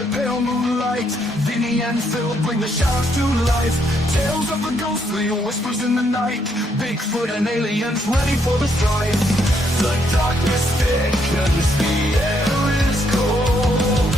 the pale moonlight. Vinny and Phil bring the shadows to life. Tales of the ghostly whispers in the night. Bigfoot and aliens ready for the strife. The darkness thickens, the air is cold.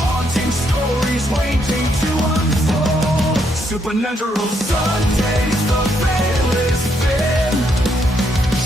Haunting stories waiting to unfold. Supernatural Sundays, the veil is thin.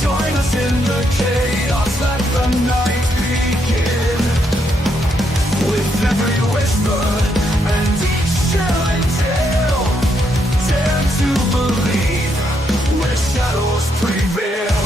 Join us in the chaos, let the night begin. With every whisper and each chilling tale, dare to believe where shadows prevail.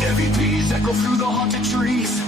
Heavy beats echo through the haunted trees.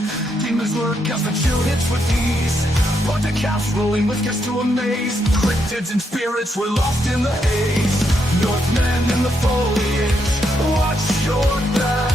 Demons lurk as the chill hits with ease. But the caps rolling with guests to amaze. Cryptids and spirits were lost in the haze. Northmen in the foliage, watch your back.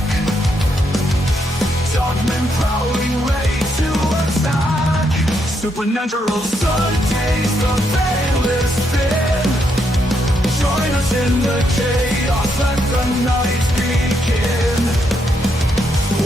Dogmen prowling, ready to attack. Supernatural Sundays, the veil is thin. Join us in the chaos, let the night begin.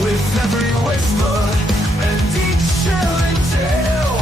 With every whisper and each chilling tale,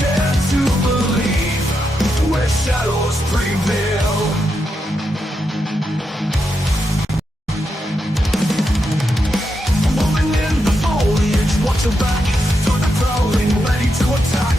dare to believe where shadows prevail. Moving in the foliage, watch your back. Through the prowling, ready to attack.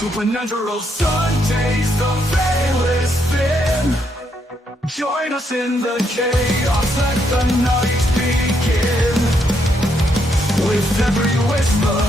Supernatural Sundays, the veil is thin. Join us in the chaos, let the night begin. With every whisper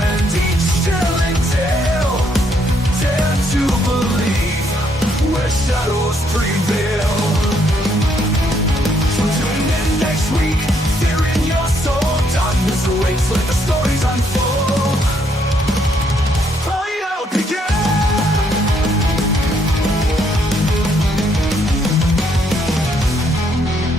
and each chilling tale, dare to believe where shadows prevail. So tune in next week, fear in your soul. Darkness awaits, let the stories unfold.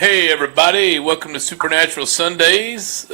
Hey everybody, welcome to Supernatural Sundays,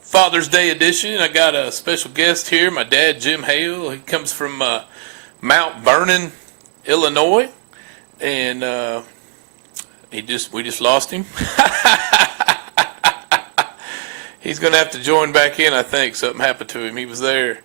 Father's Day edition. I got a special guest here, my dad Jim Hale. He comes from Mount Vernon, Illinois, and we just lost him. He's gonna have to join back in, I think. Something happened to him. He was there.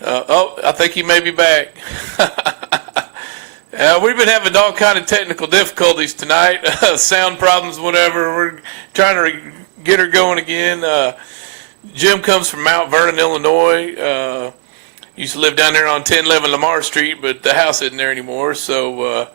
I think he may be back. We've been having all kind of technical difficulties tonight, sound problems, whatever. We're trying to get her going again. Jim comes from Mount Vernon, Illinois. Used to live down there on 1011 Lamar Street, but the house isn't there anymore. So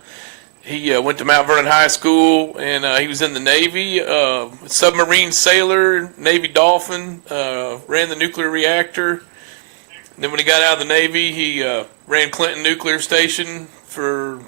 he went to Mount Vernon High School, and he was in the Navy, submarine sailor, Navy Dolphin, ran the nuclear reactor. And then when he got out of the Navy, he ran Clinton Nuclear Station for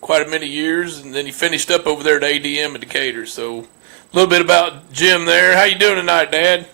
quite a many years, and then he finished up over there at ADM in Decatur. So a little bit about Jim there. How you doing tonight, Dad?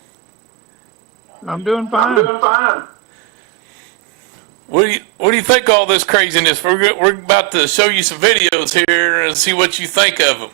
I'm doing fine. What do you think of all this craziness? We're about to show you some videos here and see what you think of them.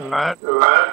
All right.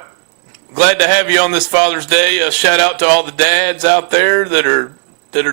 Glad to have you on this Father's Day. A shout out to all the dads out there that are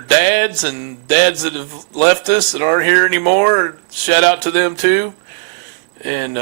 dads and dads that have left us and aren't here anymore. Shout out to them too. And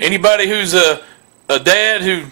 anybody who's a dad who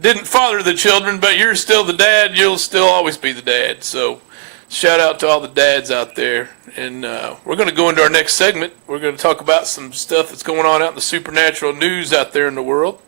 didn't father the children, but you're still the dad, you'll still always be the dad. So shout out to all the dads out there. And we're going to go into our next segment. We're going to talk about some stuff that's going on out in the supernatural news out there in the world.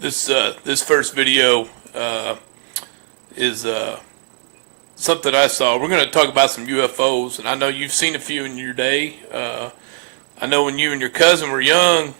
This first video is something I saw. We're going to talk about some UFOs, and I know you've seen a few in your day. I know when you and your cousin were young,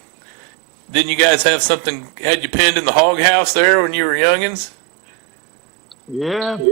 didn't you guys have something, had you pinned in the hog house there when you were youngins? Yeah, we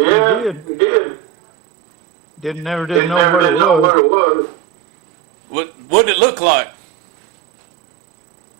did. Never did know what it was. What did it look like?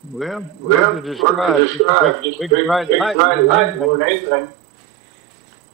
Well, hard to describe. Big bright light more than anything.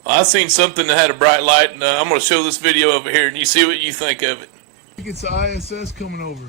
I seen something that had a bright light, and I'm going to show this video over here, and you see what you think of it. I think it's the ISS coming over.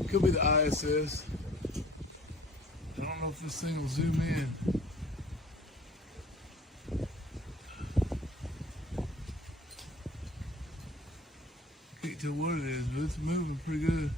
It could be the ISS. I don't know if this thing will zoom in. Can't tell what it is, but it's moving pretty good.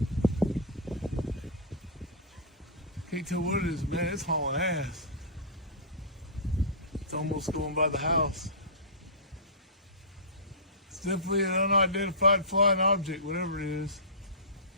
Can't tell what it is, man. It's hauling ass. It's almost going by the house. It's definitely an unidentified flying object, whatever it is.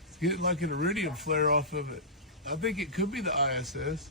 It's getting like an iridium flare off of it. I think it could be the ISS.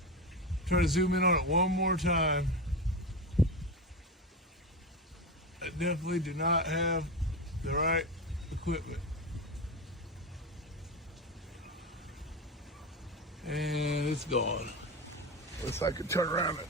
Try to zoom in on it one more time. I definitely do not have the right equipment. And it's gone. Unless I could turn around and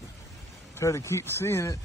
try to keep seeing it.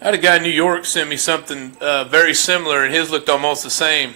I had a guy in New York send me something very similar, and his looked almost the same.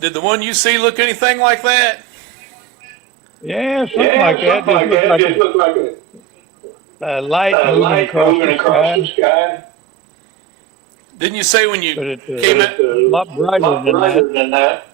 Did the one you see look anything like that? Yeah, something like that. Just looked like a light moving across the sky. Didn't you say when you came out? A lot brighter than that.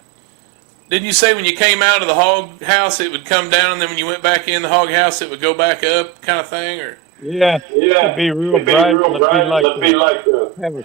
Didn't you say when you came out of the hog house it would come down, and then when you went back in the hog house it would go back up, kind of thing? Or it'd be real bright. It'd be like have a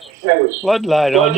floodlight on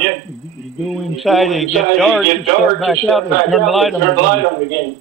you. You go inside, it gets dark. You step back out and turn the light on again.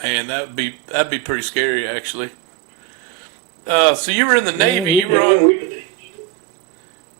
Man, that'd be pretty scary, actually. So you were in the Navy.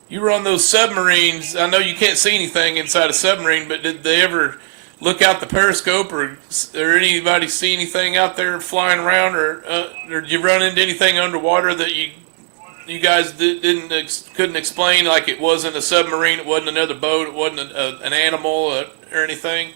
You were on those submarines. I know you can't see anything inside a submarine, but did they ever look out the periscope, or anybody see anything out there flying around, or did you run into anything underwater that you guys couldn't explain? Like it wasn't a submarine, it wasn't another boat, it wasn't an animal or anything.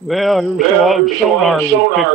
Well, sonar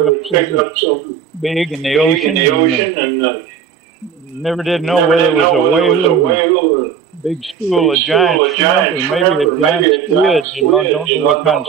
would pick up something big in the ocean, and never did know whether it was a whale or a big school of giant shrimp, or maybe a giant squid. I don't know what kind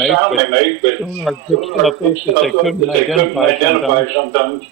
of sound they make, but sonar picks up fish that they couldn't identify sometimes.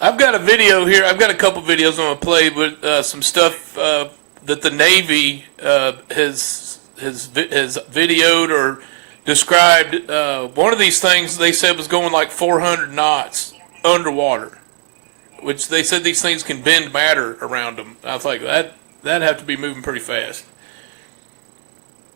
I've got a video here. I've got a couple videos I'm going to play with some stuff that the Navy has videoed or described. One of these things they said was going like 400 knots underwater, which they said these things can bend matter around them. I was like, that'd have to be moving pretty fast.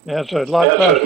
Yeah, it's a lot faster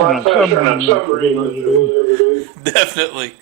than a submarine. Definitely.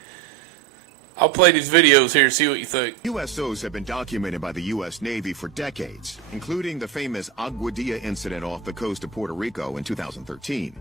I'll play these videos here, see what you think. USOs have been documented by the U.S. Navy for decades, including the famous Aguadilla incident off the coast of Puerto Rico in 2013.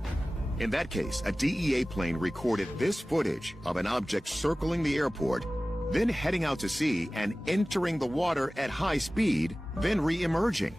In that case, a DEA plane recorded this footage of an object circling the airport, then heading out to sea and entering the water at high speed, then re-emerging.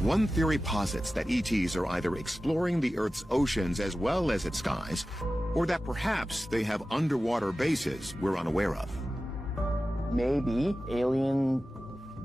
One theory posits that ETs are either exploring the Earth's oceans as well as its skies, or that perhaps they have underwater bases we're unaware of. Maybe alien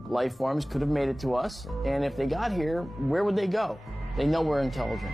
life forms could have made it to us, and if they got here, where would they go? They know we're intelligent.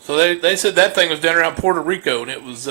So they said that thing was down around Puerto Rico, and it was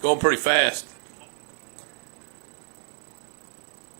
going pretty fast.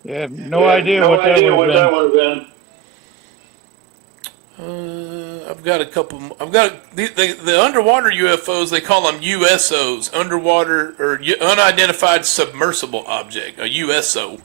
Yeah, no idea what that would have been. I've got a couple. I've got the underwater UFOs. They call them USOs, underwater or unidentified submersible object, a USO.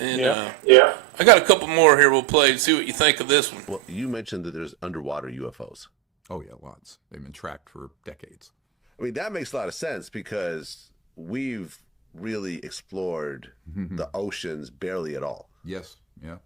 And I got a couple more here. We'll play and see what you think of this one. Well, you mentioned that there's underwater UFOs. Oh yeah, lots. They've been tracked for decades. I mean, that makes a lot of sense because we've really explored the oceans barely at all. Yes, yeah.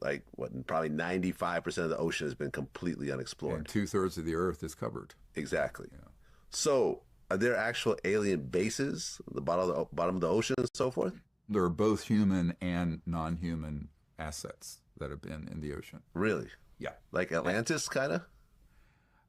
Like what? Probably 95% of the ocean has been completely unexplored. And 2/3 of the Earth is covered. Exactly. Yeah. So, are there actual alien bases at the bottom of the ocean and so forth? There are both human and non-human assets that have been in the ocean. Really? Yeah. Like Atlantis, kind of?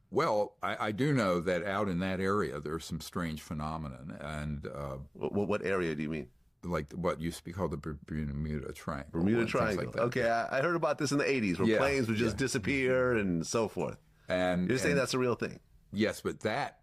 Well, I do know that out in that area there's some strange phenomenon, and What area do you mean? like what used to be called the Bermuda Triangle. Bermuda and things Triangle. like that. Okay, I heard about this in the 80s where Yeah, planes would just disappear and so forth. And You're saying that's a real thing? Yes, but that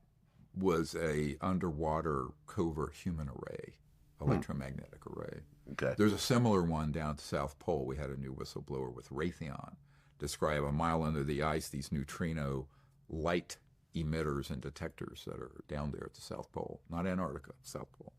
was a underwater covert human array, electromagnetic array. Okay. There's a similar one down at the South Pole. We had a new whistleblower with Raytheon describe a mile under the ice these neutrino light emitters and detectors that are down there at the South Pole, not Antarctica, South Pole.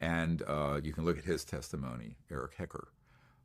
And you can look at his testimony, Eric Hecker,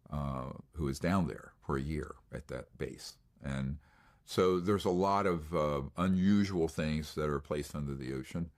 who was down there for a year at that base. And so there's a lot of unusual things that are placed under the ocean.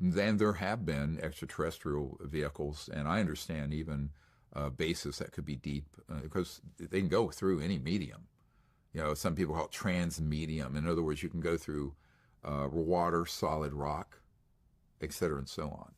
Then there have been extraterrestrial vehicles, and I understand even bases that could be deep, because they can go through any medium. You know, some people call it transmedium. In other words, you can go through water, solid rock, et cetera, and so on.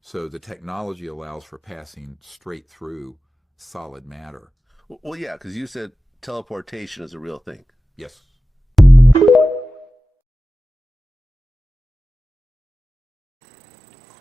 So the technology allows for passing straight through solid matter. Well, yeah, because you said teleportation is a real thing. Yes.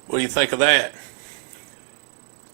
What do you think of that?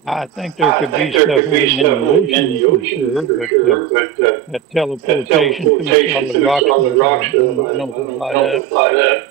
I think there could be stuff in the ocean for sure, but that teleportation through solid rock stuff, I don't buy that.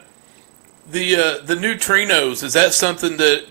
The neutrinos, is that something that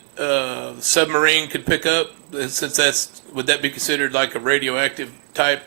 submarine could pick up? Since would that be considered like a radioactive type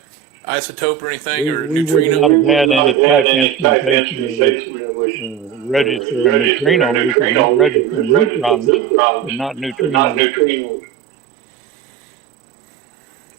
isotope or anything, or neutrino? We would not have had any type instrumentation register neutrino. We can register neutrons, but not neutrinos.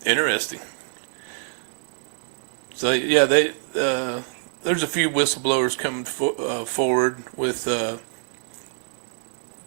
Interesting. So yeah, there's a few whistleblowers coming forward with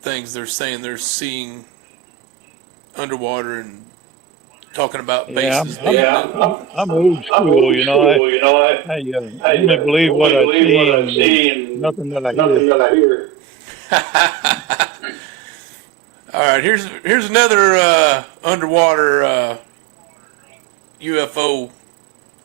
things they're saying they're seeing underwater and talking about bases. I'm old school, you know. I only believe what I see and nothing that I hear. All right, here's another underwater UFO.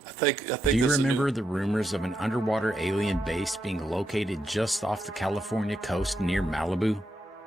I think. Do you remember the rumors of an underwater alien base being located just off the California coast near Malibu?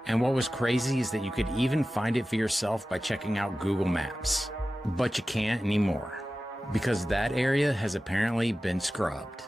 And what was crazy is that you could even find it for yourself by checking out Google Maps. But you can't anymore, because that area has apparently been scrubbed.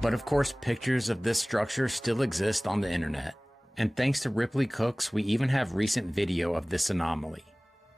But of course, pictures of this structure still exist on the internet. And thanks to Ripley Cooks, we even have recent video of this anomaly.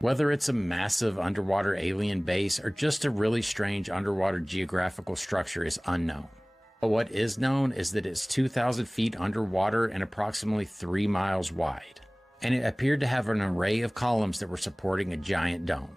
Whether it's a massive underwater alien base or just a really strange underwater geographical structure is unknown. But what is known is that it's 2,000 feet underwater and approximately 3 miles wide. and it appeared to have an array of columns that were supporting a giant dome.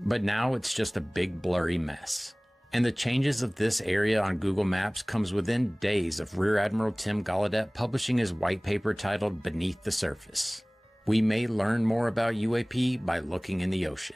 But now it's just a big blurry mess. And the changes of this area on Google Maps comes within days of Rear Admiral Tim Gallaudet publishing his white paper titled Beneath the Surface. We may learn more about UAP by looking in the ocean.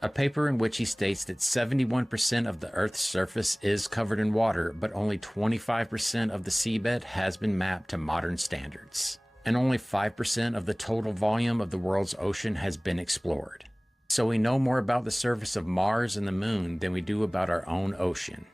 A paper in which he states that 71% of the Earth's surface is covered in water, but only 25% of the seabed has been mapped to modern standards. And only 5% of the total volume of the world's ocean has been explored. So we know more about the surface of Mars and the Moon than we do about our own ocean.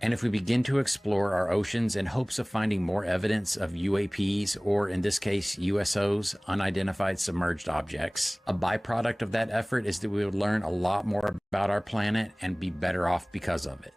And if we begin to explore our oceans in hopes of finding more evidence of UAPs, or in this case USOs, unidentified submerged objects, a byproduct of that effort is that we would learn a lot more about our planet and be better off because of it.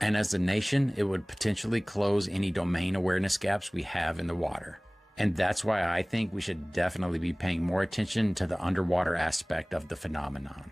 And as a nation, it would potentially close any domain awareness gaps we have in the water. And that's why I think we should definitely be paying more attention to the underwater aspect of the phenomenon.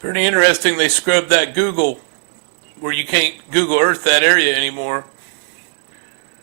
Pretty interesting they scrubbed that Google, where you can't Google Earth that area anymore.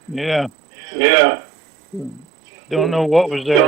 Yeah. Yeah. Don't know what was there.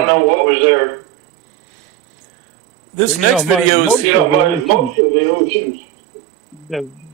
This But, next video most is... of the oceans,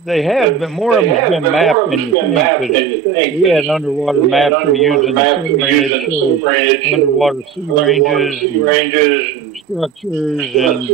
they have, but more of them have been mapped than you think. We had underwater maps we're using the underwater sea ranges, and structures and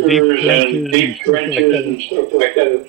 deep trenches and stuff like that.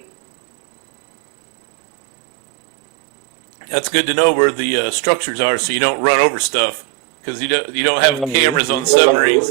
That's good to know where the structures are, so you don't run over stuff, because you don't have cameras on submarines.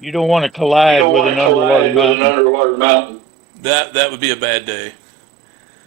You don't want to collide with an underwater mountain. That would be a bad day.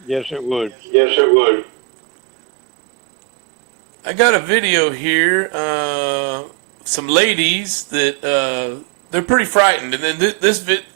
Yes, it would. I got a video here. Some ladies that they're pretty frightened, and then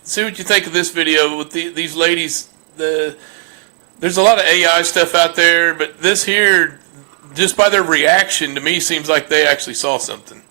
see what you think of this video with these ladies. There's a lot of AI stuff out there, but this here, just by their reaction to me, seems like they actually saw something.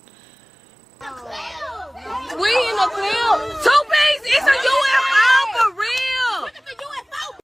We in the field. 2Bs, it's a UFO for real. Look at the UFO.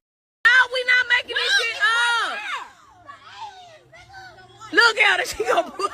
No, we not making this shit up. Look at her, she gonna put.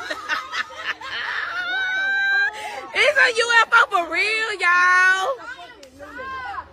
It's a UFO for real, y'all.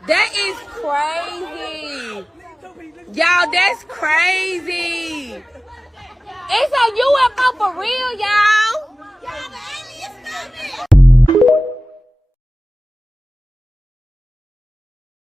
That is crazy. Y'all, that's crazy. It's a UFO for real, y'all.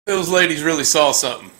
Those ladies really saw something.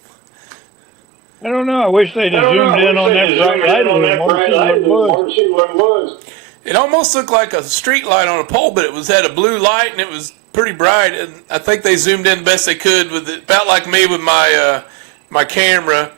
I don't know. I wish they'd have zoomed in on that bright light a little more to see what it was. It almost looked like a street light on a pole, but it had a blue light and it was pretty bright. And I think they zoomed in the best they could with it. About like me with my my camera.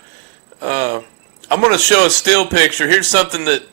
I'm going to show a still picture. Here's something that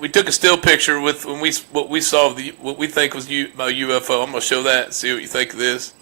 we took a still picture with when what we saw what we think was a UFO. I'm going to show that and see what you think of this.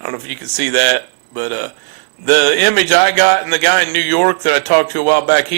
I don't know if you can see that, but the image I got and the guy in New York that I talked to a while back,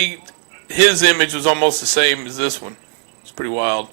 his image was almost the same as this one. It's pretty wild.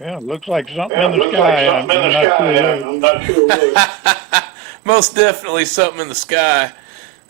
Yeah, it looks like something in the sky. I'm not sure what. Most definitely something in the sky.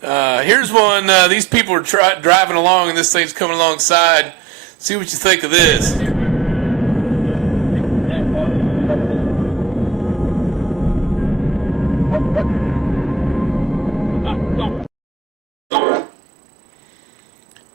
Here's one. These people are driving along and this thing's coming alongside. See what you think of this.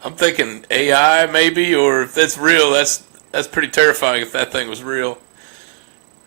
I'm thinking AI maybe, or if that's real, that's pretty terrifying if that thing was real.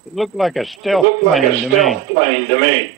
It looked like a stealth plane to me.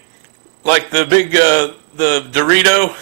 Like the big, the Dorito,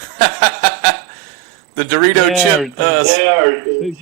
the Dorito chip.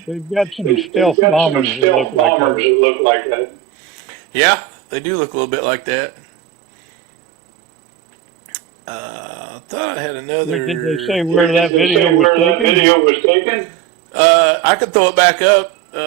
They've got some stealth bombers that look like that. Yeah, they do look a little bit like that. I thought I had another. Did they say where that video was taken? I could throw it back up. I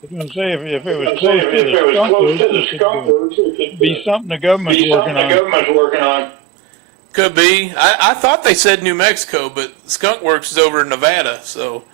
was going to say, if it was close to the Skunk Works, it could be something the government's working on. Could be. I thought they said New Mexico, but Skunk Works is over in Nevada, so.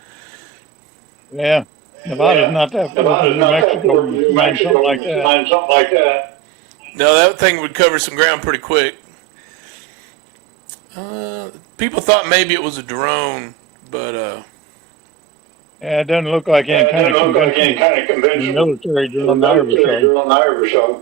Yeah. Nevada's not that far from New Mexico. You can find something like that. No, that thing would cover some ground pretty quick. People thought maybe it was a drone, but Yeah, it doesn't look like any kind of conventional military drone I ever saw.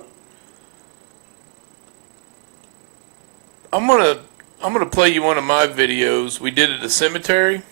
I'm gonna play you one of my videos. We did at a cemetery,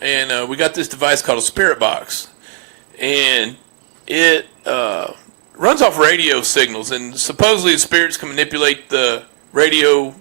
and we got this device called a spirit box, and it runs off radio signals, and supposedly the spirits can manipulate the radio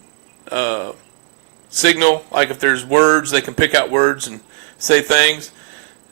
signal. Like if there's words, they can pick out words and say things,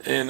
and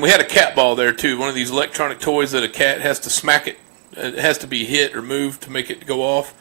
we had a cat ball there too, one of these electronic toys that a cat has to smack it. It has to be hit or moved to make it go off.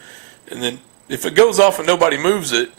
And then if it goes off and nobody moves it,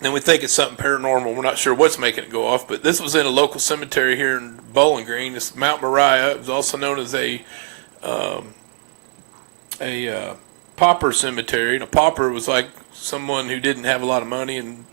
then we think it's something paranormal. We're not sure what's making it go off. But this was in a local cemetery here in Bowling Green. It's Mount Moriah. It was also known as a pauper cemetery. And a pauper was like someone who didn't have a lot of money, and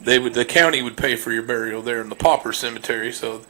the county would pay for your burial there in the pauper cemetery. So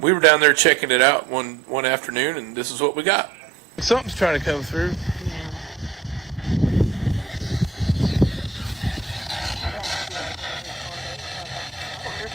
we were down there checking it out one afternoon, and this is what we got. Something's trying to come through.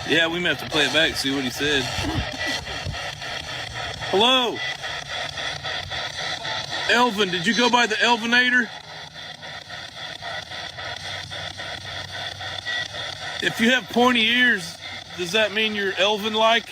Yeah, we may have to play it back, see what he said. Hello? Elvin, did you go by the Elvinator? If you have pointy ears, does that mean you're Elvin-like?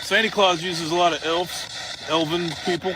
Santa Claus uses a lot of Elvin people.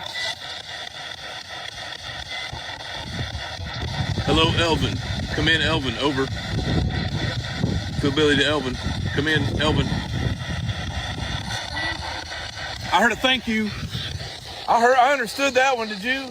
Hello, Elvin. Come in, Elvin. Over. Phil Billy to Elvin. Come in, Elvin. I heard a thank you. I understood that one, did you?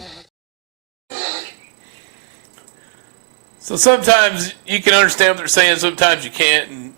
So sometimes you can understand what they're saying, sometimes you can't. And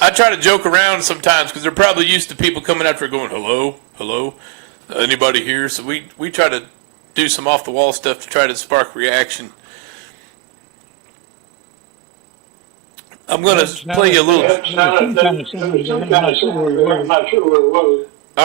I try to joke around sometimes because they're probably used to people coming after going, hello, hello, anybody here? So we try to do some off-the-wall stuff to try to spark reaction. I'm going to play you a little. All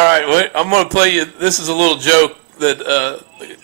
right, well, I'm going to play you. This is a little joke that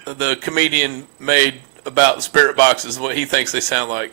the comedian made about the spirit boxes, what he thinks they sound like.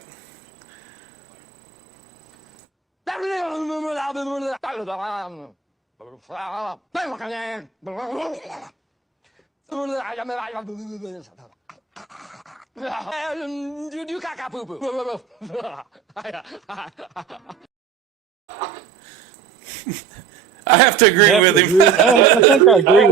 I have to agree with him. I think I agree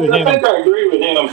with him.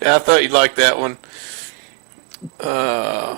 Yeah, I thought you'd like that one. I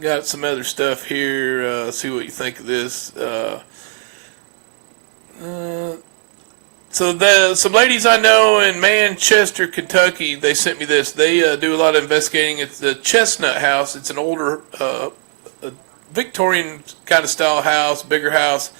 got some other stuff here. See what you think of this. So some ladies I know in Manchester, Kentucky, they sent me this. They do a lot of investigating. It's the Chestnut House. It's an older Victorian kind of style house, bigger house.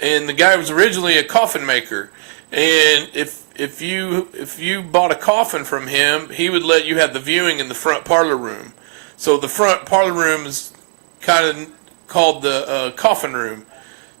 And the guy was originally a coffin maker. And if you bought a coffin from him, he would let you have the viewing in the front parlor room. So the front parlor room is kind of called the coffin room.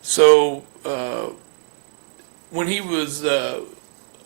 So when he was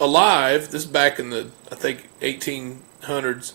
alive, this is back in the, I think, 1800s,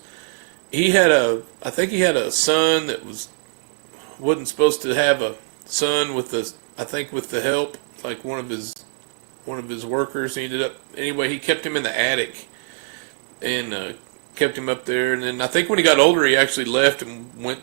I think he had a son that wasn't supposed to have a son with the help, like one of his workers. He ended up, anyway, he kept him in the attic and kept him up there. And then I think when he got older, he actually left and went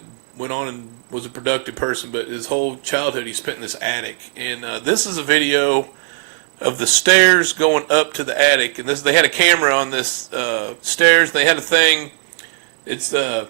on and was a productive person. But his whole childhood he spent in this attic. And this is a video of the stairs going up to the attic. And they had a camera on this stairs. They had a thing. It's I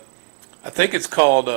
think it's called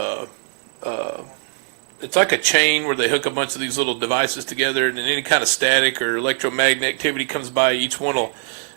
it's like a chain where they hook a bunch of these little devices together, and then any kind of static or electromagnetic activity comes by, each one will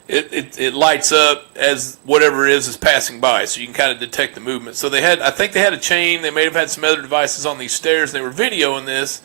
it lights up as whatever it is passing by, so you can kind of detect the movement. So I think they had a chain. They may have had some other devices on these stairs. And they were videoing this,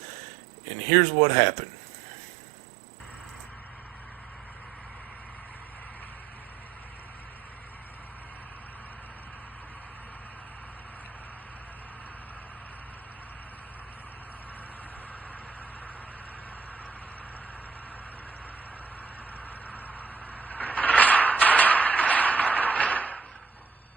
and here's what happened.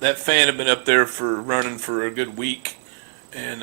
That fan had been up there for running for a good week, and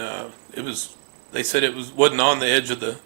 they said wasn't on the edge of the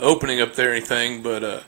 opening up there or anything, but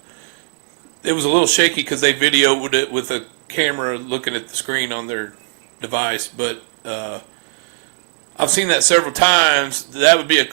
it was a little shaky because they videoed it with a camera looking at the screen on their device. But I've seen that several times. That would be a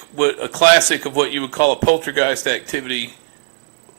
classic of what you would call a poltergeist activity.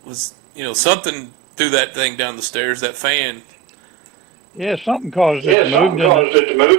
Was something threw that thing down the stairs, that fan. Yeah, something caused it to move,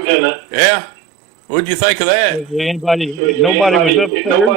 didn't it? Yeah. What do you think of that? Nobody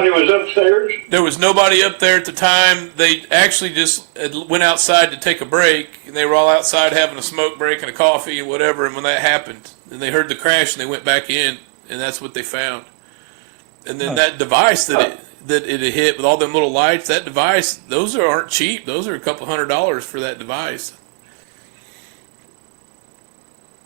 was upstairs? There was nobody up there at the time. They actually just went outside to take a break, and they were all outside having a smoke break and a coffee and whatever, and when that happened, and they heard the crash, and they went back in, and that's what they found. And then that device that it hit with all them little lights, that device, those aren't cheap. Those are a couple $100 for that device.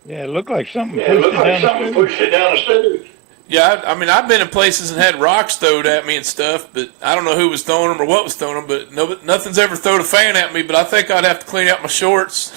Yeah, it looked like something pushed it down the stairs. Yeah, I mean, I've been in places and had rocks thrown at me and stuff, but I don't know who was throwing them or what was throwing them, but nothing's ever thrown a fan at me, but I think I'd have to clean out my shorts.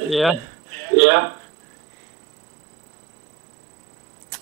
Yeah.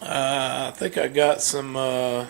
I think I got some, I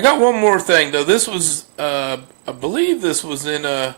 got one more thing, though. This was, I believe this was in a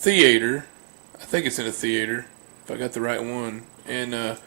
theater. I think it's in a theater, if I got the right one. And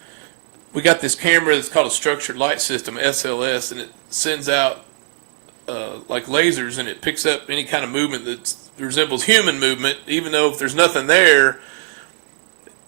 we got this camera that's called a structured light system, SLS, and it sends out like lasers, and it picks up any kind of movement that resembles human movement. Even though if there's nothing there,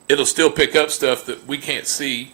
it'll still pick up stuff that we can't see.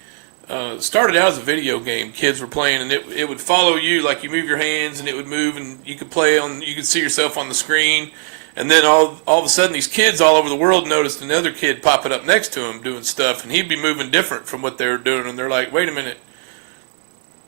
Started out as a video game kids were playing, and it would follow you, like you move your hands and it would move, and you could see yourself on the screen. And then all of a sudden, these kids all over the world noticed another kid popping up next to him doing stuff, and he'd be moving different from what they were doing. And they're like, wait a minute,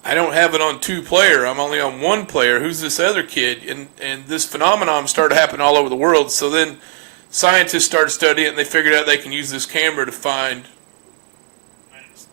I don't have it on 2-player. I'm only on 1-player. Who's this other kid? And this phenomenon started happening all over the world. So then scientists started studying it, and they figured out they can use this camera to find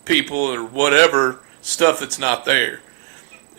people or whatever stuff that's not there.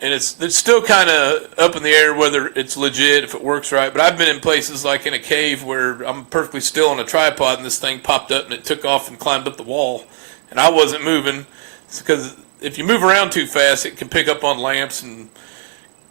And it's still kind of up in the air whether it's legit, if it works right. But I've been in places like in a cave where I'm perfectly still on a tripod, and this thing popped up and it took off and climbed up the wall, and I wasn't moving. It's because if you move around too fast, it can pick up on lamps and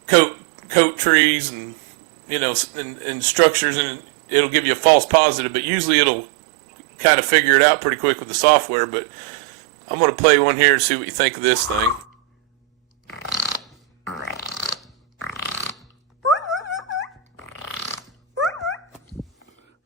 coat trees and and structures, and it'll give you a false positive. But usually it'll kind of figure it out pretty quick with the software. But I'm going to play one here and see what you think of this thing.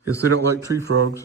Guess they don't like tree frogs.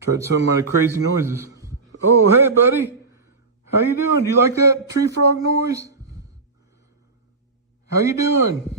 Tried some of my crazy noises. Oh, hey, buddy. How you doing? Do you like that tree frog noise? How you doing?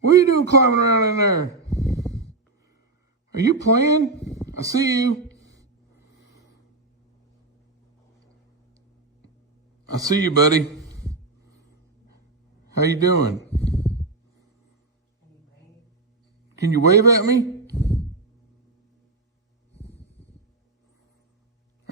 What are you doing climbing around in there? Are you playing? I see you. I see you, buddy. How you doing? Can you wave at me?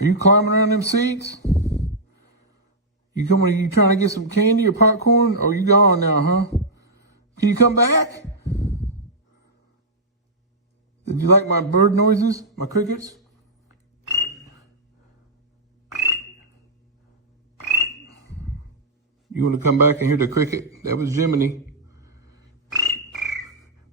Are you climbing around them seats? You trying to get some candy or popcorn? Oh, you gone now, huh? Can you come back? Did you like my bird noises? My crickets? You want to come back and hear the cricket? That was Jiminy.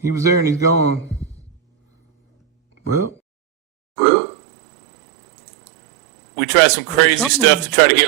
He was there and he's gone. Well. We tried some crazy stuff to try to get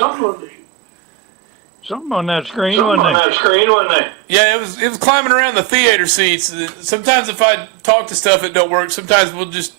something on that screen, wasn't it? Yeah, it was climbing around the theater seats. Sometimes if I talk to stuff, it don't work. Sometimes we'll just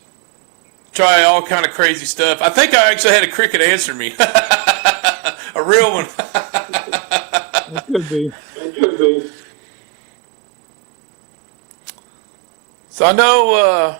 try all kind of crazy stuff. I think I actually had a cricket answer me. A real one. It could be. So I know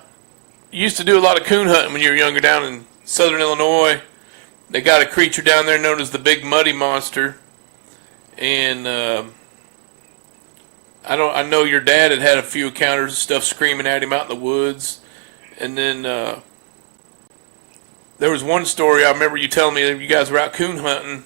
you used to do a lot of coon hunting when you were younger down in southern Illinois. They got a creature down there known as the Big Muddy Monster. And I know your dad had a few encounters of stuff screaming at him out in the woods. And then there was one story I remember you telling me that you guys were out coon hunting,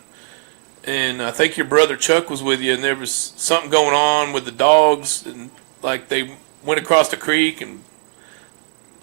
and I think your brother Chuck was with you, and there was something going on with the dogs, and like they went across the creek and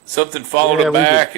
something followed them back.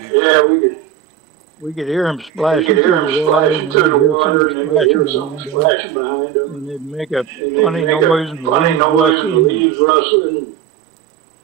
We could hear them splashing through the water, and we'd hear something splashing behind them. And they'd make a funny noise, and the leaves rustling.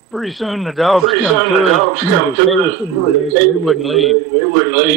Pretty soon the dogs come to us, they wouldn't leave. They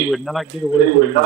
would not get away from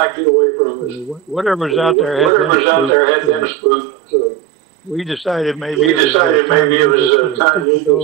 us. Whatever's out there had them spooked. So we decided maybe it was time to go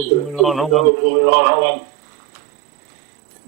on home.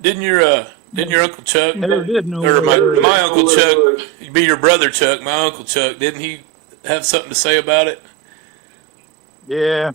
Didn't your Uncle Chuck, Never did know or where my Uncle Chuck, you'd be your brother Chuck, my Uncle Chuck, didn't he have something to say about it? Yeah.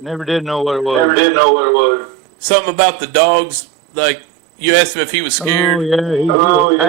Never did know what it was. Something about the dogs, like you asked him if he was scared. Oh, yeah.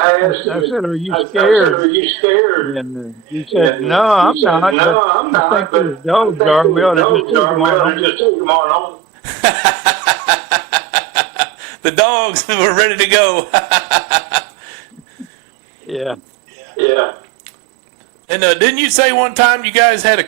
I asked him, I said, are you scared? And he said, no, I'm not. I think those dogs are. We ought to just take them on home. The dogs were ready to go. Yeah. And didn't you say one time you guys had a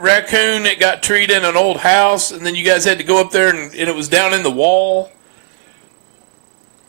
raccoon that got treed in an old house, and then you guys had to go up there and it was down in the wall?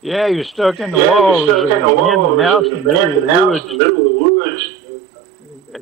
Yeah, he was stuck in the wall. It was in the woods.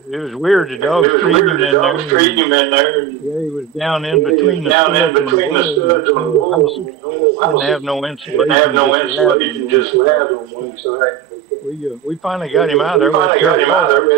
It was weird. The dogs treated him in there. Yeah, he was down in between the studs on the wall. Didn't have no insulation. Just labbed on one side. We finally got him out there. We had to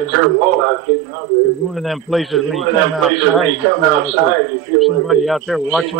tear the wall out. It was one of them places when you come outside, you feel somebody out there watching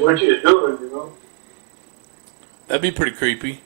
what you're doing. You know. That'd be pretty creepy.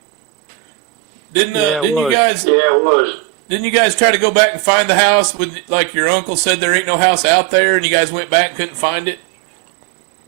Didn't you guys? Yeah, it was. Didn't you guys try to go back and find the house with, like your uncle said there ain't no house out there, and you guys went back and couldn't find it?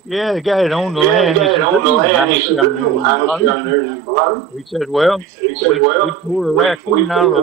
Yeah, the guy that owned the land. He said, there's no house down there in the bottom. We said, well, we pulled a raccoon out of the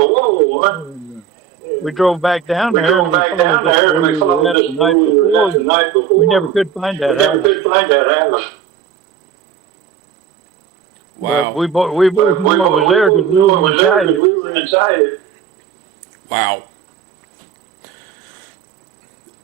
wall. We drove back down there, and we followed it the night before. We never could find that house. Wow. But we both knew it was there because we were inside it. Wow.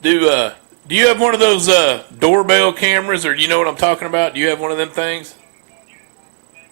Do you have one of those doorbell cameras, or do you know what I'm talking about? Do you have one of them things?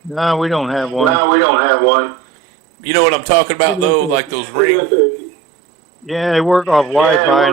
No, we don't have one. You know what I'm talking about, though? Like those rings? Yeah, they work off Wi-Fi.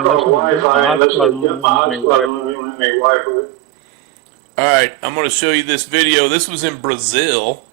All right, I'm going to show you this video. This was in Brazil,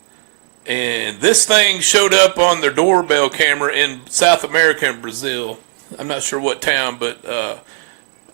and this thing showed up on their doorbell camera in South America and Brazil. I'm not sure what town, but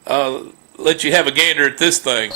I'll let you have a gander at this thing.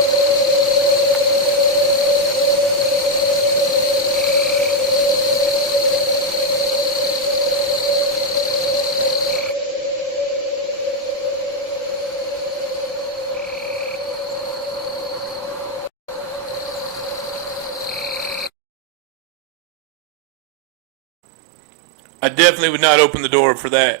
I definitely would not open the door for that.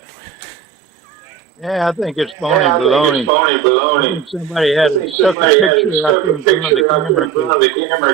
Yeah, I think it's phony baloney. I think somebody had stuck a picture up in front of the camera.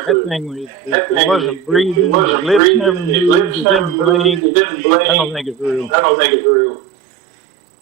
That thing wasn't breathing. His lips never moved. He didn't blink. I don't think it's real.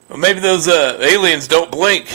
Well, maybe those aliens don't blink.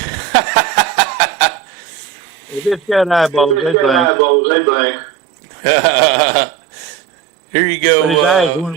If it's got eyeballs, they blink. Here you go.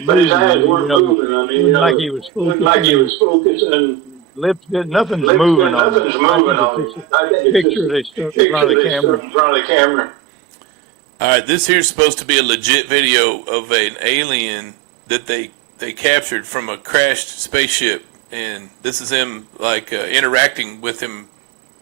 But his eyes weren't moving. I mean, like he was focusing. Lips did nothing's moving on it. Picture they stuck in front of the camera. All right, this here's supposed to be a legit video of an alien that they they captured from a crashed spaceship, and this is them like interacting with him.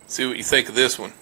See what you think of this one.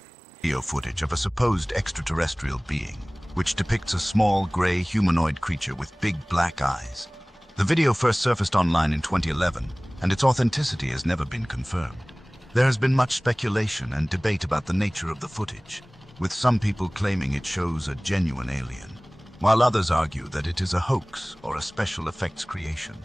Video footage of a supposed extraterrestrial being, which depicts a small gray humanoid creature with big black eyes. The video first surfaced online in 2011, and its authenticity has never been confirmed. There has been much speculation and debate about the nature of the footage, with some people claiming it shows a genuine alien, while others argue that it is a hoax or a special effects creation.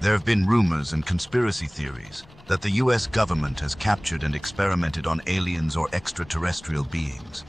There have been rumors and conspiracy theories that the US government has captured and experimented on aliens or extraterrestrial beings,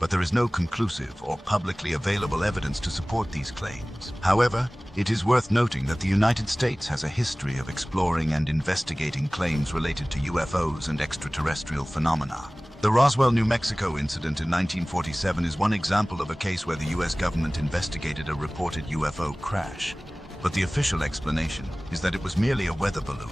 but there is no conclusive or publicly available evidence to support these claims. However, it is worth noting that the United States has a history of exploring and investigating claims related to UFOs and extraterrestrial phenomena. The Roswell, New Mexico incident in 1947 is one example of a case where the US government investigated a reported UFO crash, but the official explanation is that it was merely a weather balloon.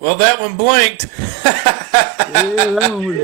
Well, that one blinked. Yeah, that one was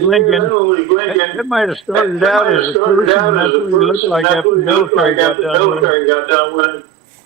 blinking. That might have started out as a person. That's what he looked like after the military got done with him.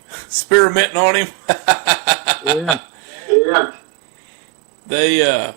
Experimenting on him. Yeah. They,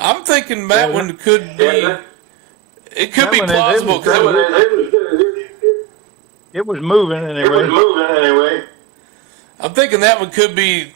I'm thinking that one could be, it could be plausible. It was moving anyway. I'm thinking that one could be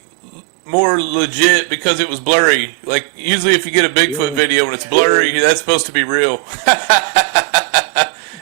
more legit because it was blurry. Like, usually if you get a Bigfoot video and it's blurry, that's supposed to be real.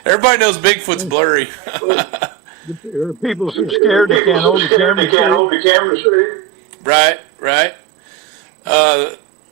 Everybody knows Bigfoot's blurry. There are people so scared they can't hold the camera straight. Right.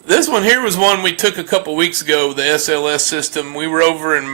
This one here was one we took a couple weeks ago, the SLS system. We were over in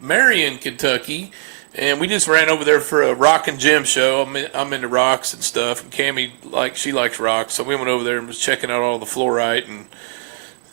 Marion, Kentucky, and we just ran over there for a rock and gem show. I'm into rocks and stuff, and Cammie, she likes rocks, so we went over there and was checking out all the fluorite,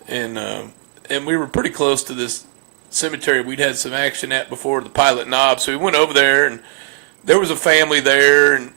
and we were pretty close to this cemetery we'd had some action at before, the Pilot Knob. So we went over there, and there was a family there, and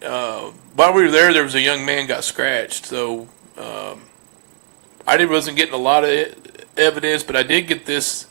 while we were there was a young man got scratched. So I wasn't getting a lot of evidence, but I did get this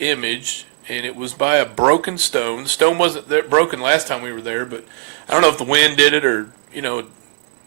image, and it was by a broken stone. The stone wasn't broken last time we were there, but I don't know if the wind did it or, a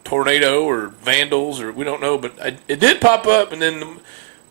tornado or vandals, or we don't know, but it did pop up, and then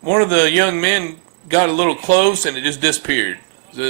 one of the young men got a little close and it just disappeared.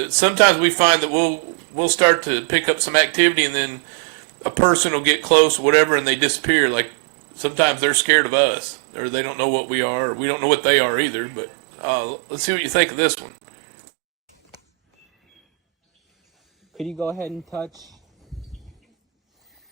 Sometimes we find that we'll start to pick up some activity, and then a person will get close or whatever and they disappear. Like, sometimes they're scared of us, or they don't know what we are, or we don't know what they are either. But let's see what you think of this one. Could you go ahead and touch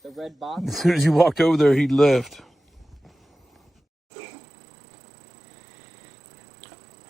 the red box? As soon as you walked over there, he left.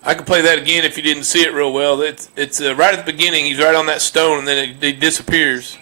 I could play that again if you didn't see it real well. It's right at the beginning. He's right on that stone, and then it disappears.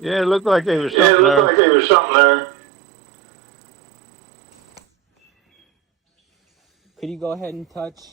Yeah, it looked like there was something there. Could you go ahead and touch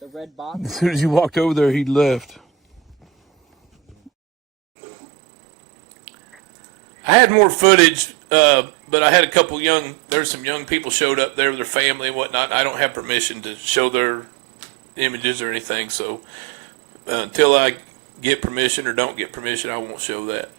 the red box? As soon as you walked over there, he left. I had more footage, but I had a couple there's some young people showed up there with their family and whatnot. I don't have permission to show their images or anything, so until I get permission or don't get permission, I won't show that.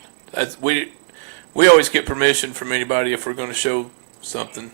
We always get permission from anybody if we're going to show something.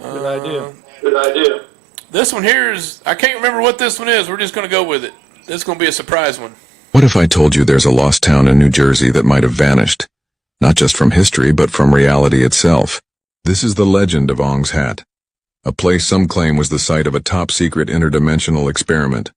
Good idea. This one here is, I can't remember what this one is. We're just going to go with it. This is going to be a surprise one. What if I told you there's a lost town in New Jersey that might have vanished? Not just from history, but from reality itself. This is the legend of Ong's Hat, a place some claim was the site of a top-secret interdimensional experiment.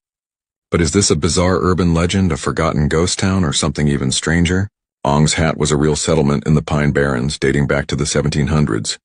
But is this a bizarre urban legend, a forgotten ghost town, or something even stranger? Ong's Hat was a real settlement in the Pine Barrens dating back to the 1700s.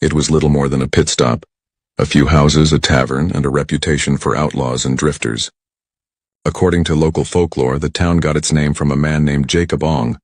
It was little more than a pit stop, a few houses, a tavern, and a reputation for outlaws and drifters. According to local folklore, the town got its name from a man named Jacob Ong,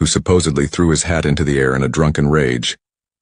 who supposedly threw his hat into the air in a drunken rage,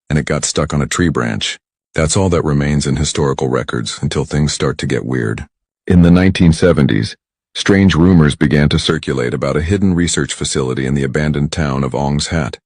and it got stuck on a tree branch. That's all that remains in historical records until things start to get weird. In the 1970s, Strange rumors began to circulate about a hidden research facility in the abandoned town of Ong's Hat.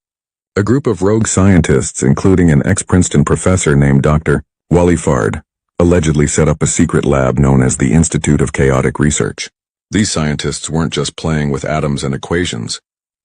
A group of rogue scientists, including an ex-Princeton professor named Dr. Wally Fard, allegedly set up a secret lab known as the Institute of Chaotic Research. These scientists weren't just playing with atoms and equations.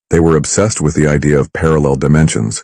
They were obsessed with the idea of parallel dimensions.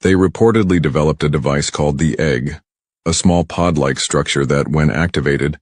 They reportedly developed a device called the Egg, a small pod-like structure that, when activated,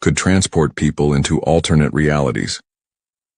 could transport people into alternate realities.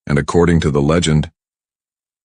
And according to the legend,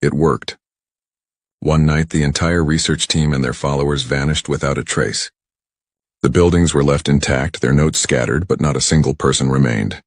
it worked. One night, the entire research team and their followers vanished without a trace. The buildings were left intact, their notes scattered, but not a single person remained.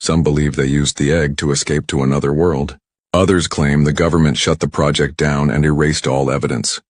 Some believe they used the egg to escape to another world. Others claim the government shut the project down and erased all evidence.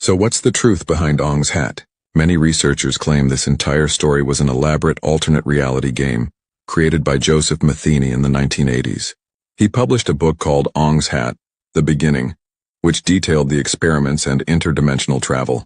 So what's the truth behind Ong's Hat? Many researchers claim this entire story was an elaborate alternate reality game created by Joseph Matheny in the 1980s. He published a book called Ong's Hat, The Beginning, which detailed the experiments and interdimensional travel.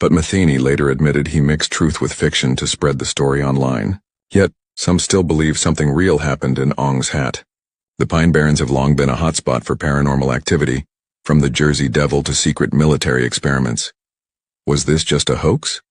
But Matheny later admitted he mixed truth with fiction to spread the story online. Yet, some still believe something real happened in Ong's Hat. The Pine Barrens have long been a hotspot for paranormal activity, from the Jersey Devil to secret military experiments. Was this just a hoax?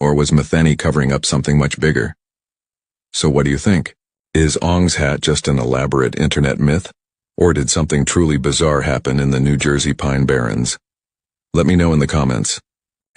Or was Matheny covering up something much bigger? So what do you think? Is Ong's Hat just an elaborate internet myth? Or did something truly bizarre happen in the New Jersey Pine Barrens? Let me know in the comments.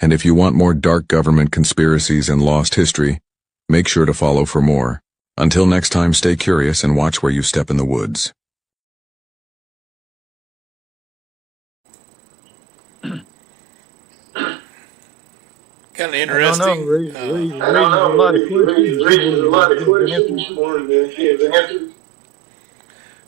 And if you want more dark government conspiracies and lost history, make sure to follow for more. Until next time, stay curious and watch where you step in the woods. Kind of interesting. I don't know, raises a lot of questions more than answers.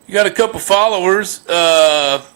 You got a couple followers.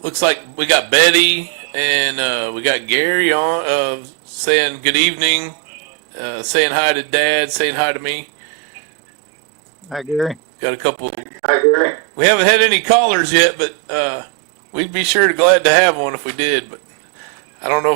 Looks like we got Betty and we got Gary on saying good evening, saying hi to Dad, saying hi to me. Hi, Gary. Got a couple. Hi, Gary. We haven't had any callers yet, but we'd be glad to have one if we did. But I don't know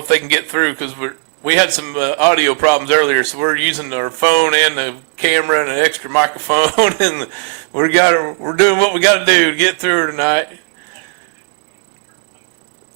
if they can get through because we had some audio problems earlier, so we're using our phone and the camera and an extra microphone, and we're doing what we got to do to get through tonight.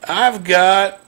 I've got.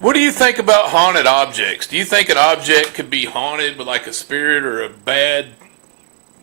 What do you think about haunted objects? Do you think an object could be haunted with like a spirit or a bad,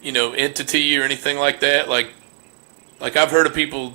entity or anything like that? Like I've heard of people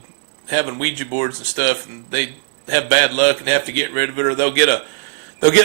having Ouija boards and stuff, and they have bad luck and have to get rid of it, or they'll get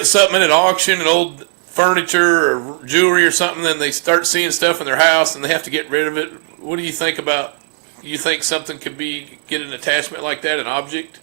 something at an auction, an old furniture or jewelry or something, then they start seeing stuff in their house and they have to get rid of it. What do you think about? You think something could get an attachment like that, an object?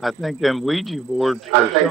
I think them Ouija boards. I wouldn't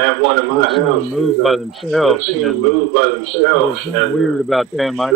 have one in my house. Move by themselves. There's something weird about them. I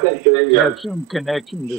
think they have some connection to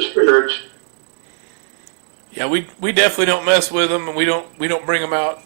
spirits. Yeah, we definitely don't mess with them, and we don't bring them out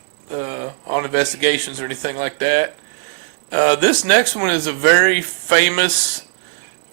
on investigations or anything like that. This next one is a very famous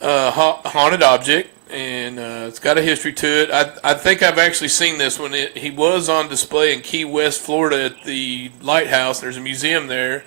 haunted object, and it's got a history to it. I think I've actually seen this one. He was on display in Key West, Florida at the lighthouse. There's a museum there,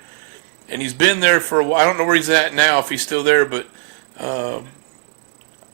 and he's been there for a while. I don't know where he's at now, if he's still there, but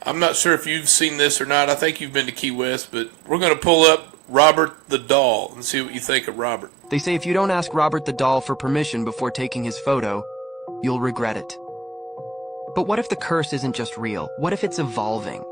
I'm not sure if you've seen this or not. I think you've been to Key West, but we're going to pull up Robert the Doll and see what you think of Robert. They say if you don't ask Robert the Doll for permission before taking his photo, you'll regret it. But what if the curse isn't just real? What if it's evolving?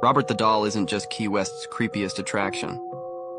Robert the Doll isn't just Key West's creepiest attraction.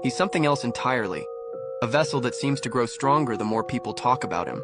He's something else entirely. A vessel that seems to grow stronger the more people talk about him.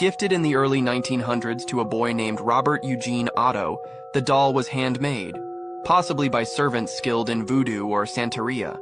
Gifted in the early 1900s to a boy named Robert Eugene Otto, the doll was handmade, possibly by servants skilled in voodoo or Santeria.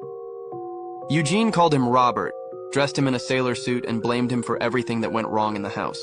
Eugene called him Robert, dressed him in a sailor suit, and blamed him for everything that went wrong in the house.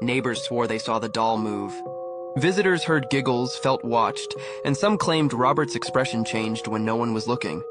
Neighbors swore they saw the doll move. Visitors heard giggles, felt watched, and some claimed Robert's expression changed when no one was looking.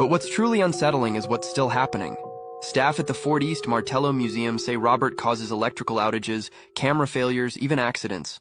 But what's truly unsettling is what's still happening. Staff at the Fort East Martello Museum say Robert causes electrical outages, camera failures, even accidents.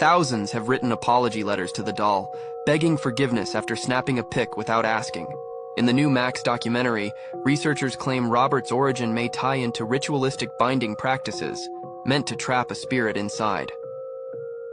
Thousands have written apology letters to the doll, begging forgiveness after snapping a pic without asking. In the new Max documentary, researchers claim Robert's origin may tie into ritualistic binding practices meant to trap a spirit inside.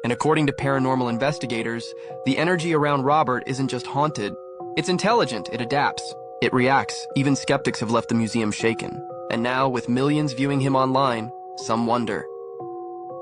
And according to paranormal investigators, the energy around Robert isn't just haunted, it's intelligent, it adapts, it reacts. Even skeptics have left the museum shaken. And now, with millions viewing him online, some wonder.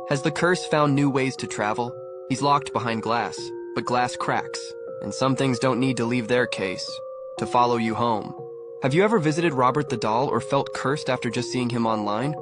Has the curse found new ways to travel? He's locked behind glass, but glass cracks, and some things don't need to leave their case to follow you home. Have you ever visited Robert the Doll or felt cursed after just seeing him online?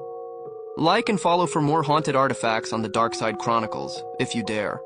Like and follow for more haunted artifacts on the Dark Side Chronicles, if you dare.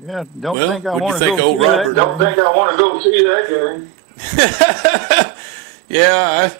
Yeah, don't Well, think I what do you want to think, go old see Robert? that. Don't think I want to go see that game. Yeah,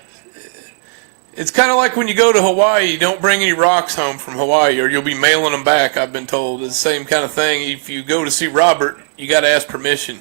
it's kind of like when you go to Hawaii, you don't bring any rocks home from Hawaii, or you'll be mailing them back, I've been told. It's the same kind of thing. If you go to see Robert, you got to ask permission.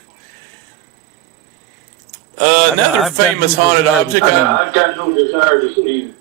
Another I've got famous no haunted desire to object. see him. I've got no desire to see him.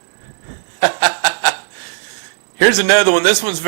Here's another one. This one's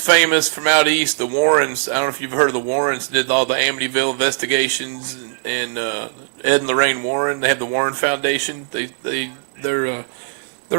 famous from out east. The Warrens. I don't know if you've heard of the Warrens. Did all the Amityville investigations, and Ed and Lorraine Warren. They have the Warren Foundation. They're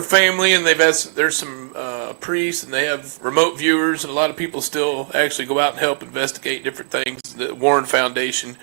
family, and there's some priests, and they have remote viewers, and a lot of people still actually go out and help investigate different things. The Warren Foundation.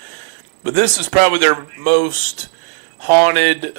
But this is probably their most haunted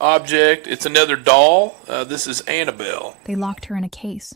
object. It's another doll. This is Annabelle. They locked her in a case.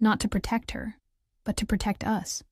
Not to protect her, but to protect us.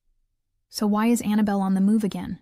So why is Annabelle on the move again?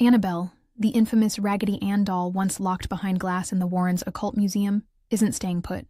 Annabelle, the infamous Raggedy Ann doll once locked behind glass in the Warrens Occult Museum, isn't staying put.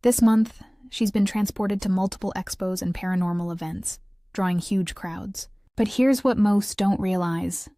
This month, she's been transported to multiple expos and paranormal events, drawing huge crowds. But here's what most don't realize.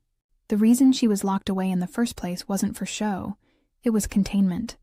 The reason she was locked away in the first place wasn't for show, it was containment.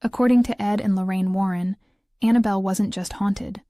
According to Ed and Lorraine Warren, Annabelle wasn't just haunted.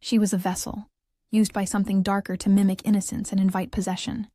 She was a vessel, used by something darker to mimic innocence and invite possession.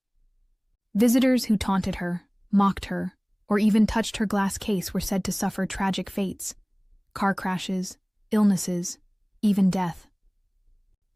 Visitors who taunted her, mocked her, or even touched her glass case were said to suffer tragic fates: car crashes, illnesses, even death.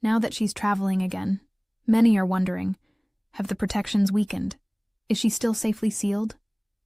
Now that she's traveling again, many are wondering, have the protections weakened? Is she still safely sealed?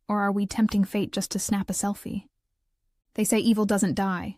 Or are we tempting fate just to snap a selfie? They say evil doesn't die.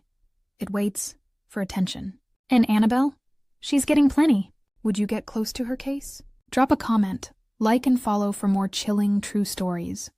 It waits for attention. And Annabelle? She's getting plenty. Would you get close to her case? Drop a comment, like and follow for more chilling true stories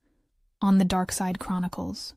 on the Dark Side Chronicles.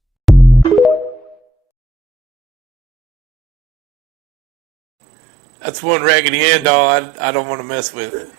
That's one Raggedy Ann doll I don't want to mess with.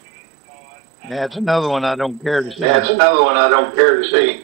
That's another one I don't care to see. That's another one I don't care to see.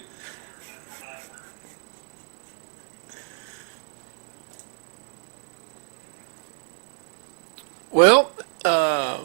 Well, have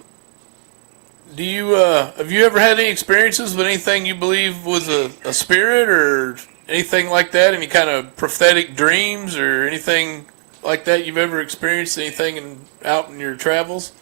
you ever had any experiences with anything you believe was a spirit or anything like that? Any kind of prophetic dreams or anything like that you've ever experienced? Anything out in your travels?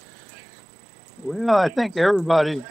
Well, I think everybody. At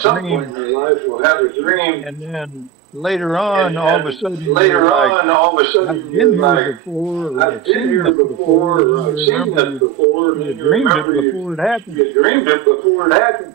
some point in their life will have a dream, and then later on, all of a sudden, you've been here before, or I've seen this before, or I've seen this before, and you dreamed it before it happened. You dreamed it before it happened.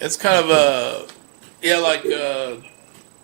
It's kind of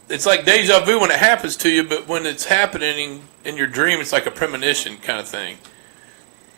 it's like deja vu when it happens to you, but when it's happening in your dream, it's like a premonition kind of thing.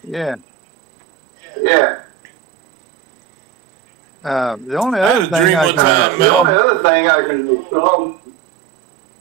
Yeah. Yeah. The only other thing I can recall,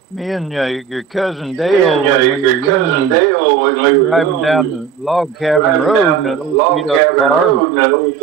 me and your cousin Dale, when we were driving down the log cabin road, and an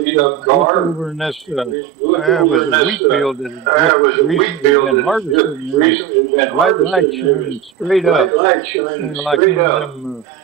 beat up car, over in this, there was a wheat field that had recently been harvested, white light shining straight up,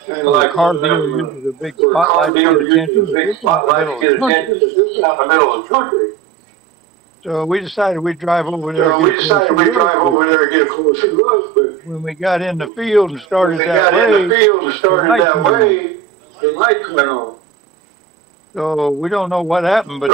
and like one of them, a car dealer uses a big spotlight to get attention, but this is out in the middle of the country. So we decided we'd drive over there and get a closer look. But when we got in the field and started that way, the lights went on. So we don't know what happened, but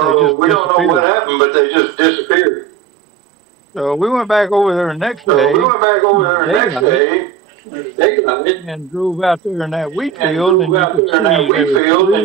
they just disappeared. So we went back over there the next day. and drove out there in that wheat field, and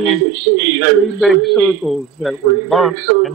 you could see three big circles that were burnt in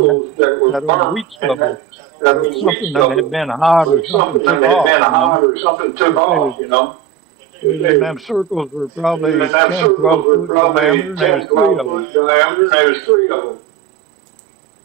that old wheat stubble. Something that had been hot or something took off, you know. And them circles were probably 10, 12 foot diameter, and there was three of them.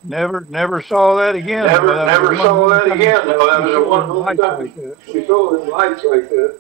Never saw that again. Never saw that again. That was a wonderful time. We saw it in lights like that.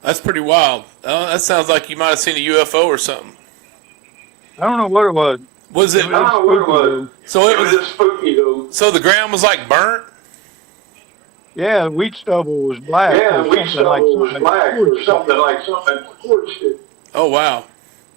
That's pretty wild. That sounds like you might have seen a UFO or something. I don't know what it was. Was it? I don't know what it was. So it was spooky though. So the ground was like burnt. Yeah, the wheat stubble was black. Yeah, or wheat something stubble like was something black or something like torched it. Oh wow!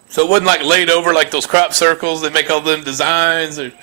So it wasn't like laid over like those crop circles. They make all them designs. Or...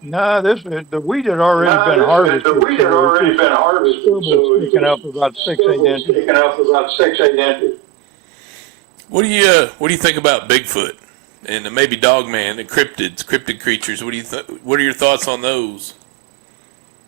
No, the wheat had already been harvested. The wheat had already been harvested. So sticking up about 6-8 inches. Sticking up about 6-8 inches. What do you think about Bigfoot and maybe Dogman and cryptid creatures? What are your thoughts on those?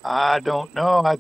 I don't know. I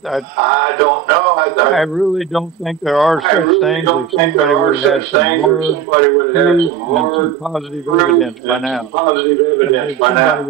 don't know. I really don't think there are such things. Don't think there are such things. Or somebody would have had some hard positive evidence by now. Positive evidence by now.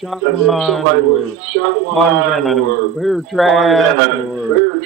Somebody would have shot one, or bear trap, or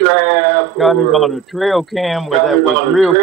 got it on a trail cam where that was real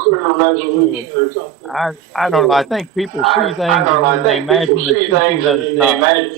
clear resolution or something. I don't know. I think people see things and they imagine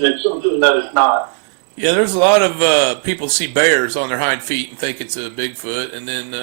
it's something that it's not. Yeah, there's a lot of people see bears on their hind feet and think it's a Bigfoot. And then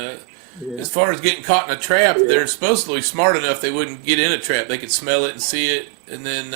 as far as getting caught in a trap, they're supposedly smart enough they wouldn't get in a trap. They could smell it and see it. And then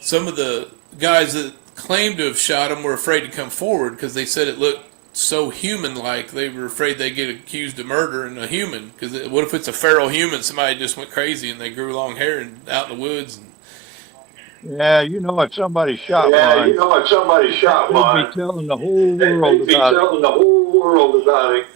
some of the guys that claimed to have shot him were afraid to come forward because they said it looked so human-like. They were afraid they'd get accused of murdering a human. Because what if it's a feral human? Somebody just went crazy and they grew long hair and out in the woods. Yeah, you know what somebody shot one. Yeah, you know what somebody shot one. They'd be telling the whole world about it.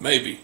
Maybe.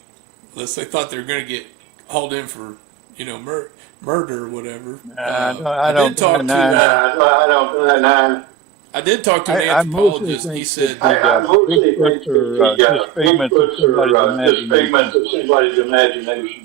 Unless they thought they were going to get hauled in for, murder or whatever. I did talk to an anthropologist, and he said Bigfoots are just figments of somebody's imagination.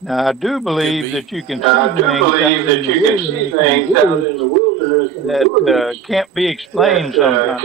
Now, I do believe that you can see things out in the wilderness that can't be explained sometimes.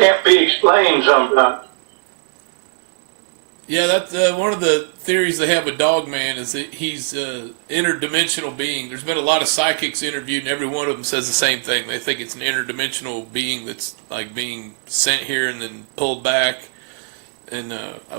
Yeah, that's one of the theories they have with Dogman is that he's an interdimensional being. There's been a lot of psychics interviewed, and every one of them says the same thing. They think it's an interdimensional being that's like being sent here and then pulled back. And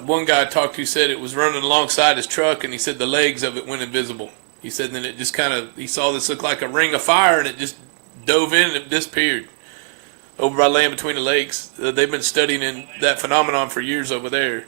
one guy I talked to said it was running alongside his truck, and he said the legs of it went invisible. He said then it just he saw this look like a ring of fire, and it just dove in and it disappeared over by Land Between the Lakes. They've been studying that phenomenon for years over there.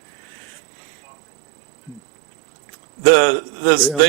The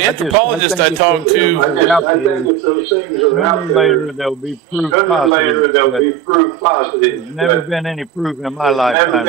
anthropologist I talked to. Sooner or later there'll be proof positive. There's never been any proof in my lifetime.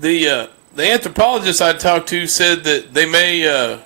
The anthropologist I talked to said that they may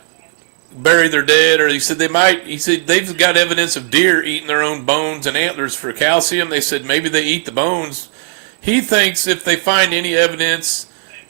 bury their dead, or he said they've got evidence of deer eating their own bones and antlers for calcium. They said maybe they eat the bones. He thinks if they find any evidence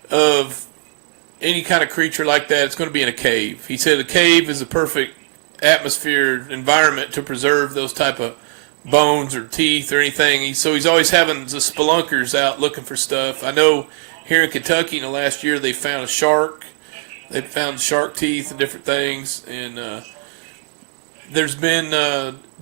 of any kind of creature like that, it's going to be in a cave. He said a cave is a perfect atmosphere environment to preserve those type of bones or teeth or anything. So he's always having the spelunkers out looking for stuff. I know here in Kentucky in the last year they found a shark. They found shark teeth and different things. And there's been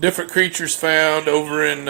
different creatures found over in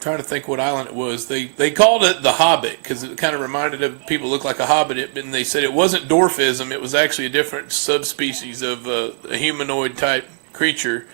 trying to think what island it was. They called it the Hobbit because it kind of reminded of people look like a hobbit. And they said it wasn't dwarfism. It was actually a different subspecies of a humanoid type creature.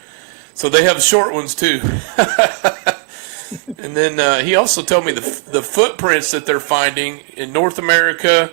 So they have short ones too. And then he also told me the footprints that they're finding in North America,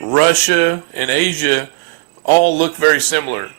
Russia, and Asia all look very similar.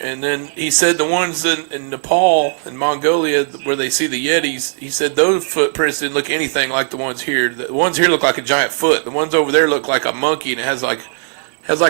And then he said the ones in Nepal and Mongolia where they see the Yetis, he said those footprints didn't look anything like the ones here. The ones here look like a giant foot. The ones over there look like a monkey, and it has like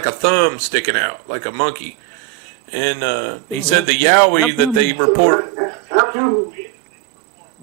a thumb sticking out, like a monkey. And he said the Yowie that they report...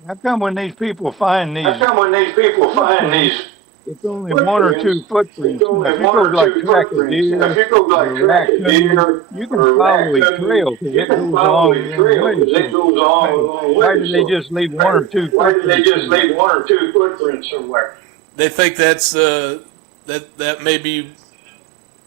How come when these people find these, How come when these people find these it's only one or two footprints? It's only If you one go or like two track a footprints. deer If you go like or a track a raccoon, deer you can or a follow his raccoon, trail because you it can goes follow along his the trail way. because it goes all a long way. Why did they just leave one or two Why did they footprints? just leave one or two footprints somewhere? They think that's that may be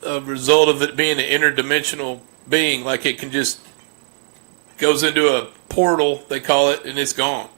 a result of it being an interdimensional being, like it can just goes into a portal, they call it, and it's gone.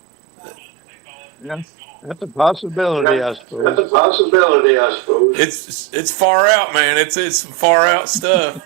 Yeah, that's a possibility, I That's suppose. a possibility, I suppose. It's far out, man. It's far out stuff.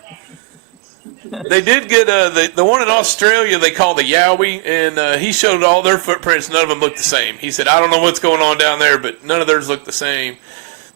They did get the one in Australia they call the Yowie, and he showed all their footprints. None of them looked the same. He said, I don't know what's going on down there, but none of theirs look the same.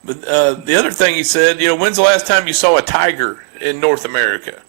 But the other thing he said, when's the last time you saw a tiger in North America?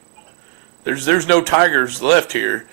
There's no tigers left here.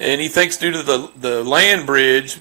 And he thinks due to the land bridge,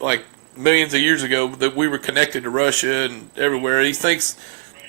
like millions of years ago, that we were connected to Russia and everywhere. He thinks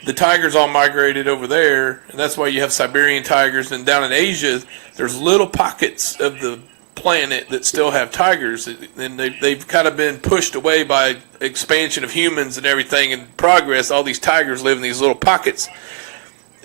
the tigers all migrated over there, and that's why you have Siberian tigers. And down in Asia, there's little pockets of the planet that still have tigers, and they've kind of been pushed away by expansion of humans and everything and progress. All these tigers live in these little pockets.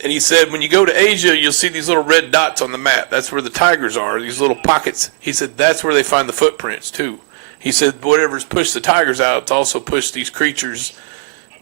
And he said, when you go to Asia, you'll see these little red dots on the map. That's where the tigers are, these little pockets. He said that's where they find the footprints, too. He said whatever's pushed the tigers out, it's also pushed these creatures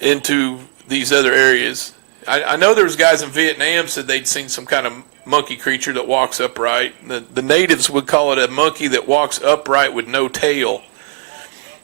into these other areas. I know there was guys in Vietnam said they'd seen some kind of monkey creature that walks upright. The natives would call it a monkey that walks upright with no tail.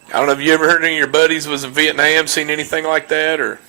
I don't know, have you ever heard any of your buddies was in Vietnam, seen anything like that? Or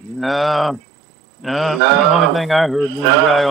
No. The only thing I heard was a guy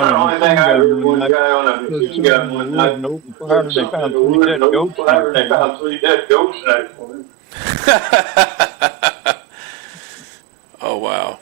on a machine gun one night in open fire, and they found three dead goats next to him. Oh, wow.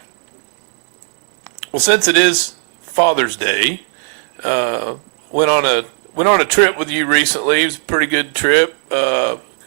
Well, since it is Father's Day, went on a trip with you recently. It was a pretty good trip.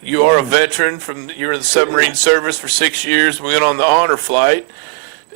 You are a veteran you're in the submarine service for 6 years. We went on the honor flight,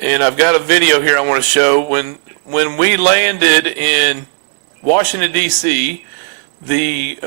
and I've got a video here I want to show. When we landed in Washington D.C., the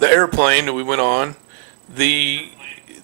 airplane that we went on, the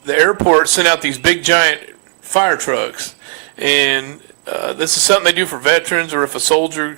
airport sent out these big giant fire trucks, and this is something they do for veterans, or if a soldier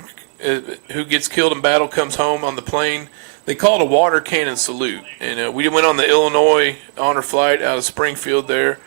who gets killed in battle comes home on the plane. They call it a water cannon salute. And we went on the Illinois honor flight out of Springfield there.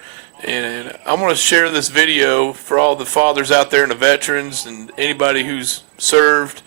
And I want to share this video for all the fathers out there and the veterans and anybody who's served.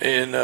And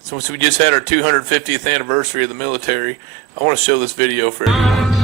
since we just had our 250th anniversary of the military, I want to show this video for everyone.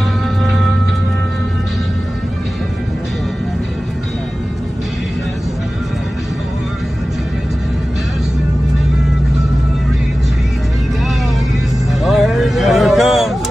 Here it comes.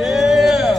Yeah.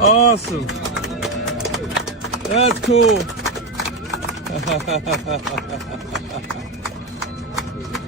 Awesome. That's cool.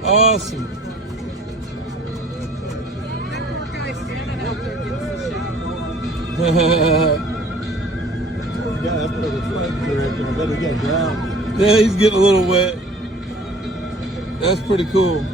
Awesome. Yeah, he's getting a little wet. That's pretty cool.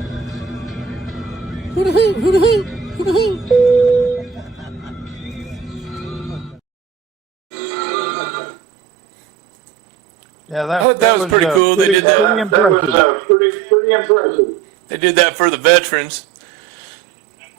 Yeah, that was pretty cool. They did that. That was pretty impressive. They did that for the veterans.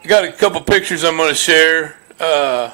I got a couple pictures I'm going to share. I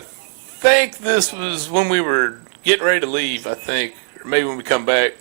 think this was when we were getting ready to leave, I think. Or maybe when we come back.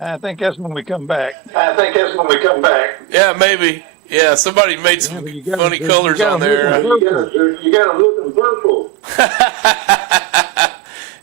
I think that's when we come back. Yeah, maybe. Yeah, somebody made some funny colors on there. You got them looking purple.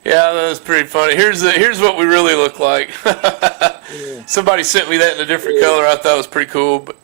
Yeah, that was pretty funny. Here's what we really look like. Somebody sent me that in a different color. I thought it was pretty cool. But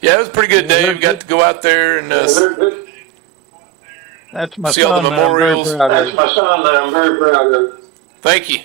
yeah, it was a pretty good day. We got to go out there and that's my see all the memorials. That's my son that I'm very proud of. Thank you.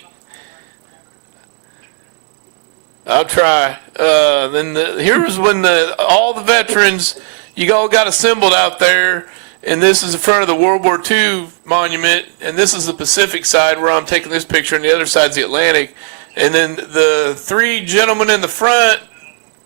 I'll try. Here's when all the veterans, you all got assembled out there, and this is in front of the World War II monument, and this is the Pacific side where I'm taking this picture, and the other side's the Atlantic. And then the three gentlemen in the front,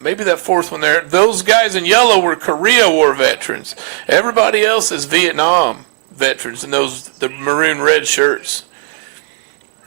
maybe that fourth one there, those guys in yellow were Korea War veterans. Everybody else is Vietnam veterans in the maroon red shirts.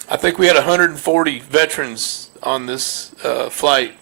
I think we had 140 veterans on this flight.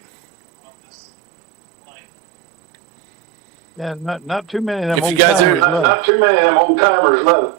Yeah, not too many of them If you old guys timers are- left. Not too many of them old timers left.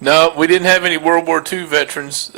No, we didn't have any World War II veterans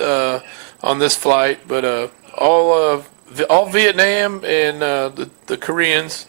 on this flight, but all Vietnam and the Koreans.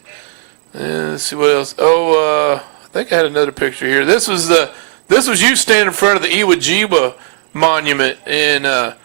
Let's see what else. I think I had another picture here. This was you standing in front of the Iwo Jima monument, and I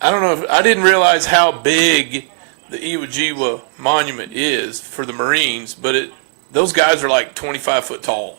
don't know I didn't realize how big the Iwo Jima monument is for the Marines, but those guys are like 25 foot tall.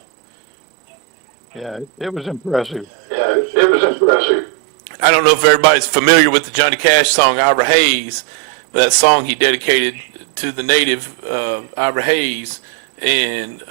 Yeah, it was impressive. Yeah, it was impressive. I don't know if everybody's familiar with the Johnny Cash song Ira Hayes, but that song he dedicated to the native Ira Hayes, and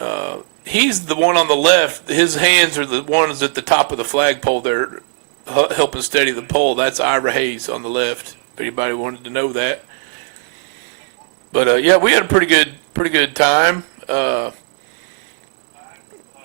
he's the one on the left. His hands are the ones at the top of the flagpole there, helping steady the pole. That's Ira Hayes on the left. If anybody wanted to know that, but yeah, we had a pretty good time.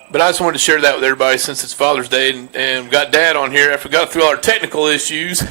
But I just wanted to share that with everybody since it's Father's Day, and got Dad on here after we got through all our technical issues.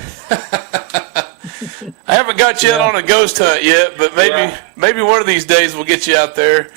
I haven't got you out on a ghost hunt yet, but maybe one of these days we'll get you out there.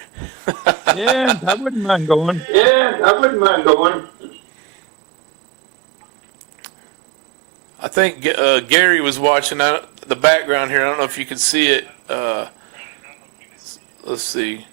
Yeah, I wouldn't mind going. Yeah, I wouldn't mind going. I think Gary was watching the background here. I don't know if you can see it. Let's see.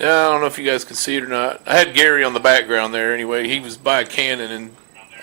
Yeah, I don't know if you guys can see it or not. I had Gary on the background there anyway. He was by a Canon, and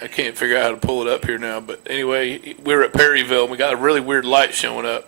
I can't figure out how to pull it up here now. But anyway, we were at Perryville, and we got a really weird light showing up.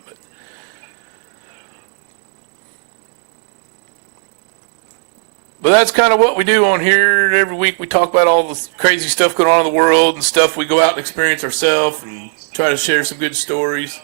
But that's kind of what we do on here. Every week we talk about all the crazy stuff going on in the world and stuff we go out and experience ourselves and try to share some good stories.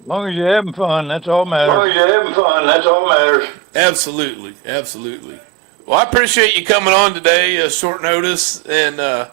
As long as you're having fun, that's all matters. As long as you're having fun, that's all matters. Absolutely, absolutely. Well, I appreciate you coming on today, short notice, and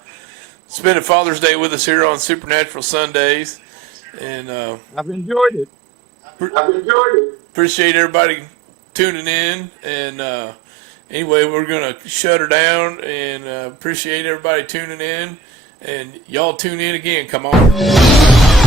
spending Father's Day with us here on Supernatural Sundays. And I've enjoyed it. Appreciate everybody tuning in. And anyway, we're gonna shut her down, and appreciate everybody tuning in. And y'all tune in again. Come on.